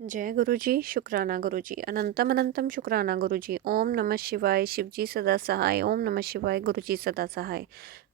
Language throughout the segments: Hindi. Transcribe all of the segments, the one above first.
जय गुरु जी, शुक्राना गुरु जी, अनंतम अनंतम शुक्राना गुरु जी। ओम नमः शिवाय, शिव जी सदा सहाय। ओम नमः शिवाय, गुरु जी सदा सहाय।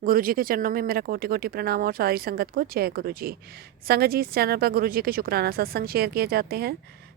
गुरु जी के चरणों में मेरा कोटि कोटि प्रणाम और सारी संगत को जय गुरु जी। संगत जी, इस चैनल पर गुरु जी के शुक्राना सत्संग शेयर किए जाते हैं।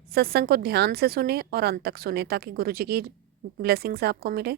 सत्संग को ध्यान से सुने और अंत तक सुने ताकि गुरु जी की ब्लेसिंग्स आपको मिले।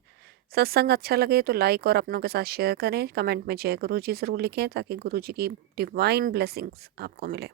सत्संग अच्छा लगे तो लाइक और अपनों के साथ शेयर करें। कमेंट में जय गुरु जी ज़रूर लिखें ताकि गुरु जी की डिवाइन ब्लेसिंग्स आपको मिले।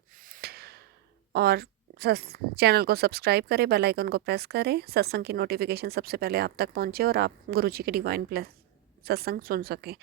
और चैनल को सब्सक्राइब करें, बेल आइकन को प्रेस करें, सत्संग की नोटिफिकेशन सबसे पहले आप तक पहुंचे और आप गुरु जी के डिवाइन प्लस सत्संग सुन सकें।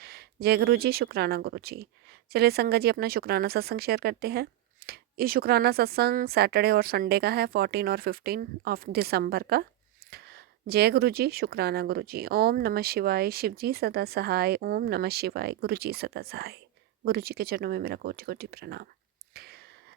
जय गुरु जी, शुक्राना गुरु जी। चलिए संगत जी, अपना शुक्राना सत्संग शेयर करते हैं। ये शुक्राना सत्संग सैटरडे और संडे का है, 14 और 15 ऑफ दिसंबर का। जय गुरु जी, शुक्राना गुरु जी। ओम नमः शिवाय, शिव जी सदा सहाय। ओम नमः शिवाय, गुरु जी सदा सहाय। गुरु जी के चरणों में मेरा कोटि कोटि प्रणाम।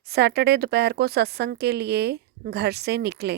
सैटरडे दोपहर को सत्संग के लिए घर से निकले।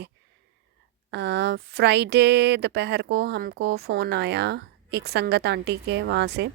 फ्राइडे दोपहर को हमको फ़ोन आया एक संगत आंटी के वहाँ से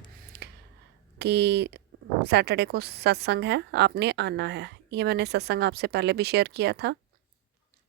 कि सैटरडे को सत्संग है, आपने आना है। ये मैंने सत्संग आपसे पहले भी शेयर किया था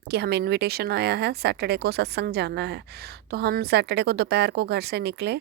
कि हमें इनविटेशन आया है, सैटरडे को सत्संग जाना है। तो हम सैटरडे को दोपहर को घर से निकले,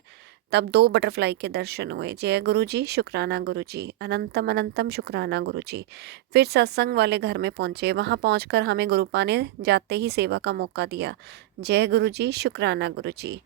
तब 2 बटरफ्लाई के दर्शन हुए। जय गुरु जी, शुक्राना गुरु जी, अनंतम अनंतम शुक्राना गुरु जी। फिर सत्संग वाले घर में पहुँचे। वहाँ पहुँचकर हमें गुरुपा ने जाते ही सेवा का मौका दिया। जय गुरु जी, शुक्राना गुरु जी।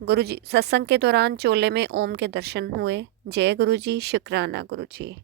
गुरु जी, सत्संग के दौरान चोले में ओम के दर्शन हुए। जय गुरु जी, शुक्राना गुरु जी।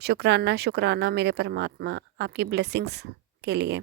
शुक्राना शुक्राना मेरे परमात्मा, आपकी ब्लेसिंग्स के लिए।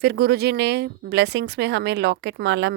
फिर गुरुजी ने ब्लेसिंग्स में हमें लॉकेट माला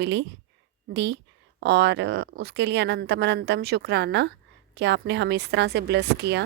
दी और उसके लिए अनंतम अनंतम शुक्राना कि आपने हमें इस तरह से ब्लेस किया।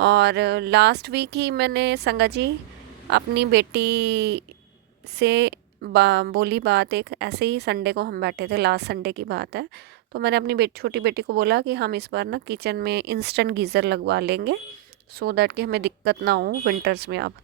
और लास्ट वीक ही मैंने संगत जी अपनी बेटी से बोली बात, एक ऐसे ही संडे को हम बैठे थे, लास्ट संडे की बात है। तो मैंने अपनी छोटी बेटी को बोला कि हम इस बार ना किचन में इंस्टेंट गीज़र लगवा लेंगे सो दैट कि हमें दिक्कत ना हो विंटर्स में। अब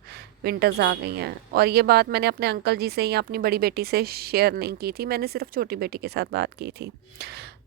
विंटर्स आ गई हैं। और ये बात मैंने अपने अंकल जी से या अपनी बड़ी बेटी से शेयर नहीं की थी, मैंने सिर्फ छोटी बेटी के साथ बात की थी।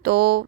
तो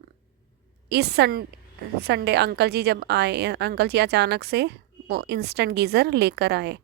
इस संडे अंकल जी जब आए, अंकल जी अचानक से वो इंस्टेंट गीज़र लेकर आए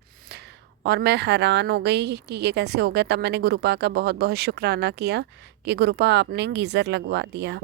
और मैं हैरान हो गई कि ये कैसे हो गया। तब मैंने गुरुपा का बहुत बहुत शुक्राना किया कि गुरुपा आपने गीज़र लगवा दिया।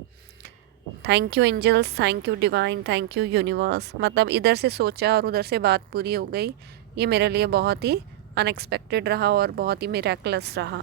Thank you angels, thank you divine, thank you universe. मतलब इधर से सोचा और उधर से बात पूरी हो गई। ये मेरे लिए बहुत ही अनएक्सपेक्टेड रहा और बहुत ही मिरेकलस रहा।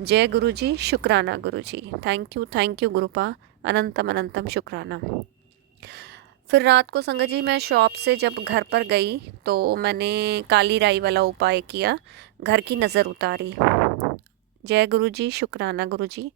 जय गुरु जी, शुक्राना गुरु जी। थैंक यू गुरुपा, अनंतम अनंतम शुक्राना। फिर रात को संगत जी मैं शॉप से जब घर पर गई तो मैंने काली राई वाला उपाय किया, घर की नज़र उतारी। जय गुरु जी, शुक्राना गुरु जी।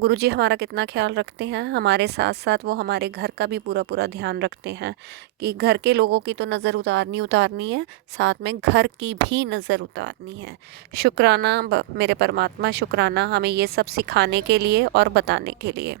गुरु जी हमारा कितना ख्याल रखते हैं, हमारे साथ साथ वो हमारे घर का भी पूरा पूरा ध्यान रखते हैं कि घर के लोगों की तो नज़र उतारनी है, साथ में घर की भी नज़र उतारनी है। शुक्राना मेरे परमात्मा, शुक्राना हमें ये सब सिखाने के लिए और बताने के लिए।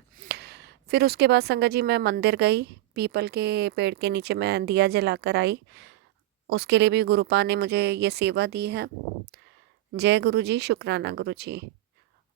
फिर उसके बाद संगत जी मैं मंदिर गई, पीपल के पेड़ के नीचे मैं दिया जलाकर आई। उसके लिए भी गुरुपा ने मुझे ये सेवा दी है। जय गुरु जी, शुक्राना गुरु जी।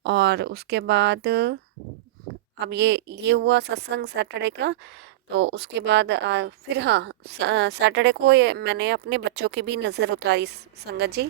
और उसके बाद अब ये हुआ सत्संग सैटरडे का। तो उसके बाद फिर हाँ, सैटरडे को ये मैंने अपने बच्चों की भी नज़र उतारी संगत जी।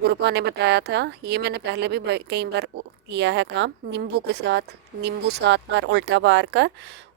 गुरुपा ने बताया था, ये मैंने पहले भी कई बार किया है काम, नींबू के साथ नींबू 7 बार उल्टा बार कर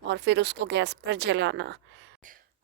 और फिर उसको गैस पर जलाना।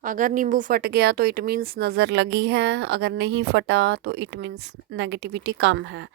अगर नींबू फट गया तो इट मीन्स नज़र लगी है, अगर नहीं फटा तो इट मीन्स नेगेटिविटी कम है।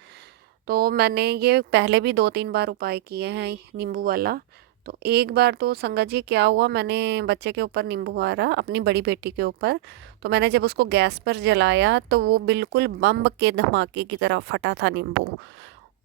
तो मैंने ये पहले भी 2-3 बार उपाय किए हैं नींबू वाला। तो एक बार तो संगत जी क्या हुआ, मैंने बच्चे के ऊपर नींबू मारा, अपनी बड़ी बेटी के ऊपर। तो मैंने जब उसको गैस पर जलाया तो वो बिल्कुल बम के धमाके की तरह फटा था नींबू,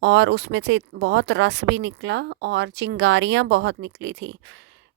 और उसमें से बहुत रस भी निकला और चिंगारियाँ बहुत निकली थी।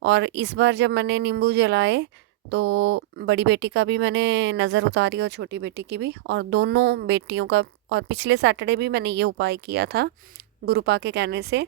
और इस बार जब मैंने नींबू जलाए तो बड़ी बेटी का भी मैंने नज़र उतारी और छोटी बेटी की भी, और दोनों बेटियों का। और पिछले सैटरडे भी मैंने ये उपाय किया था गुरुपा के कहने से।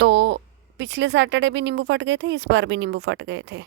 तो पिछले सैटरडे भी नींबू फट गए थे, इस बार भी नींबू फट गए थे।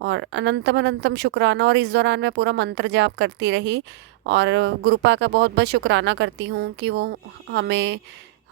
और अनंतम अनंतम शुक्राना। और इस दौरान मैं पूरा मंत्र जाप करती रही और गुरुपा का बहुत बहुत शुक्राना करती हूँ कि वो हमें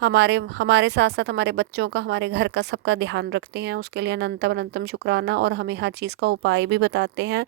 हमारे हमारे साथ साथ हमारे बच्चों का, हमारे घर का, सबका ध्यान रखते हैं। उसके लिए अनंतम अनंतम शुक्राना। और हमें हर चीज़ का उपाय भी बताते हैं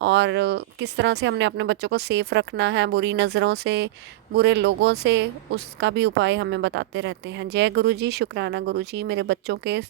और किस तरह से हमने अपने बच्चों को सेफ़ रखना है बुरी नज़रों से, बुरे लोगों से, उसका भी उपाय हमें बताते रहते हैं। जय गुरु जी, शुक्राना गुरु जी, मेरे बच्चों के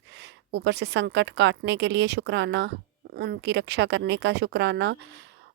ऊपर से संकट काटने के लिए शुक्राना, उनकी रक्षा करने का शुक्राना,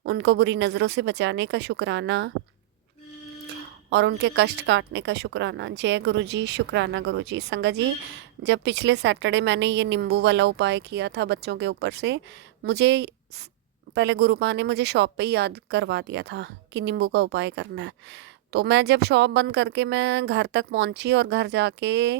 उनको बुरी नज़रों से बचाने का शुक्राना और उनके कष्ट काटने का शुक्राना। जय गुरु जी, शुक्राना गुरु जी। संगत जी, जब पिछले सैटरडे मैंने ये नींबू वाला उपाय किया था बच्चों के ऊपर से, मुझे पहले गुरुपा ने मुझे शॉप पे ही याद करवा दिया था कि नींबू का उपाय करना है। तो मैं जब शॉप बंद करके मैं घर तक पहुंची और घर जाके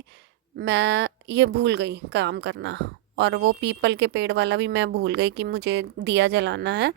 मैं ये भूल गई काम करना, और वो पीपल के पेड़ वाला भी मैं भूल गई कि मुझे दिया जलाना है।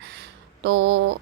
तो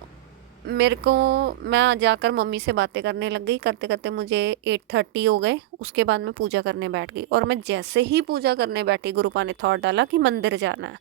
मेरे को, मैं जाकर मम्मी से बातें करने लग गई, करते करते मुझे 8:30 हो गए। उसके बाद मैं पूजा करने बैठ गई, और मैं जैसे ही पूजा करने बैठी गुरुपा ने थॉट डाला कि मंदिर जाना है।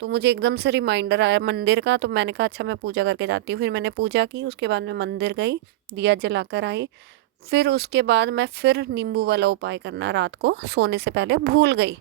तो मुझे एकदम से रिमाइंडर आया मंदिर का, तो मैंने कहा अच्छा मैं पूजा करके जाती हूँ। फिर मैंने पूजा की, उसके बाद मैं मंदिर गई, दिया जलाकर आई। फिर उसके बाद मैं फिर नींबू वाला उपाय करना रात को सोने से पहले भूल गई।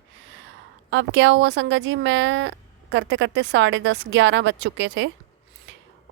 अब क्या हुआ संगत जी, मैं करते करते 10:30 11 बज चुके थे,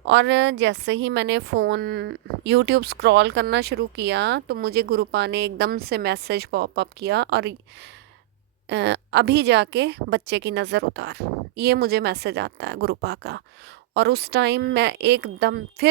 और जैसे ही मैंने फ़ोन यूट्यूब स्क्रॉल करना शुरू किया तो मुझे गुरुपा ने एकदम से मैसेज पॉपअप किया, और अभी जाके बच्चे की नज़र उतार, ये मुझे मैसेज आता है गुरुपा का। और उस टाइम मैं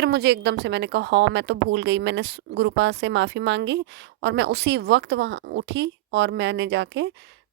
मुझे एकदम से मैंने कहा हाँ मैं तो भूल गई। मैंने गुरुपा से माफ़ी मांगी, और मैं उसी वक्त वहाँ उठी और मैंने जाके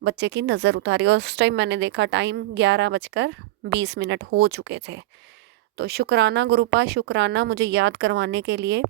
बच्चे की नज़र उतारी, और उस टाइम मैंने देखा टाइम 11:20 हो चुके थे। तो शुक्राना गुरुपा, शुक्राना मुझे याद करवाने के लिए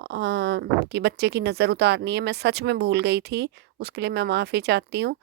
कि बच्चे की नज़र उतारनी है। मैं सच में भूल गई थी, उसके लिए मैं माफ़ी चाहती हूँ।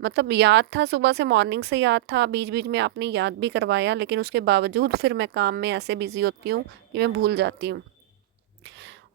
मतलब याद था, सुबह से मॉर्निंग से याद था, बीच बीच में आपने याद भी करवाया, लेकिन उसके बावजूद फिर मैं काम में ऐसे बिज़ी होती हूँ कि मैं भूल जाती हूँ।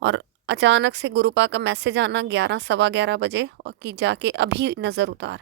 और अचानक से गुरुपा का मैसेज आना 11 सवा 11 बजे, और कि जाके अभी नज़र उतार।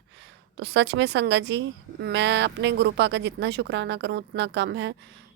तो सच में संगत जी, मैं अपने गुरुपा का जितना शुक्राना करूँ उतना कम है।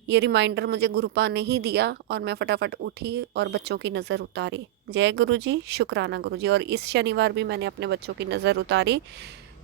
ये रिमाइंडर मुझे गुरुपा ने ही दिया, और मैं फटाफट उठी और बच्चों की नज़र उतारी। जय गुरु जी, शुक्राना गुरु जी। और इस शनिवार भी मैंने अपने बच्चों की नज़र उतारी।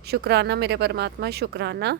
शुक्राना मेरे परमात्मा, शुक्राना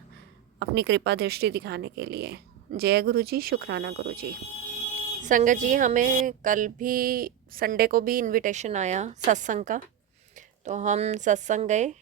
अपनी कृपा दृष्टि दिखाने के लिए। जय गुरु जी, शुक्राना गुरु जी। संगत जी, हमें कल भी संडे को भी इनविटेशन आया सत्संग का, तो हम सत्संग गए।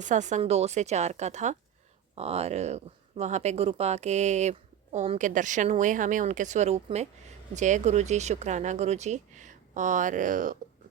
सत्संग 2 से 4 का था, और वहाँ पे गुरुपा के ओम के दर्शन हुए हमें उनके स्वरूप में। जय गुरु जी, शुक्राना गुरु जी। और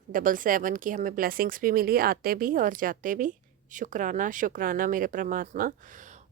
777 की हमें ब्लेसिंग्स भी मिली, आते भी और जाते भी। शुक्राना शुक्राना मेरे परमात्मा।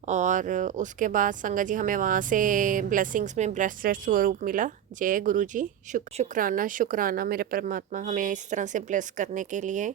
और उसके बाद संगत जी, हमें वहाँ से ब्लेसिंग्स में ब्लेस्ड स्वरूप मिला। जय गुरु जी, शुक्राना शुक्राना मेरे परमात्मा, हमें इस तरह से ब्लेस करने के लिए,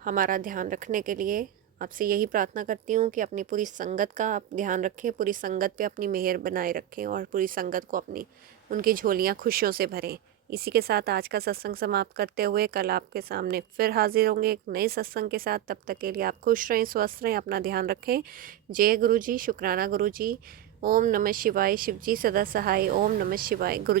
हमारा ध्यान रखने के लिए। आपसे यही प्रार्थना करती हूँ कि अपनी पूरी संगत का आप ध्यान रखें, पूरी संगत पे अपनी मेहर बनाए रखें, और पूरी संगत को अपनी उनकी झोलियाँ खुशियों से भरें। इसी के साथ आज का सत्संग समाप्त करते हुए कल आपके सामने फिर हाजिर होंगे एक नए सत्संग के साथ। तब तक के लिए आप खुश रहें, स्वस्थ रहें, अपना ध्यान रखें। जय गुरु जी, शुक्राना गुरु जी। ओम नमः शिवाय, शिव जी सदा सहाय। ओम नमः शिवाय, गुरु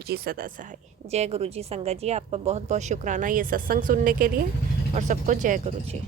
जी सदा सहाय। जय गुरु जी। संगत जी, आपका बहुत बहुत शुक्राना ये सत्संग सुनने के लिए, और सबको जय गुरु जी।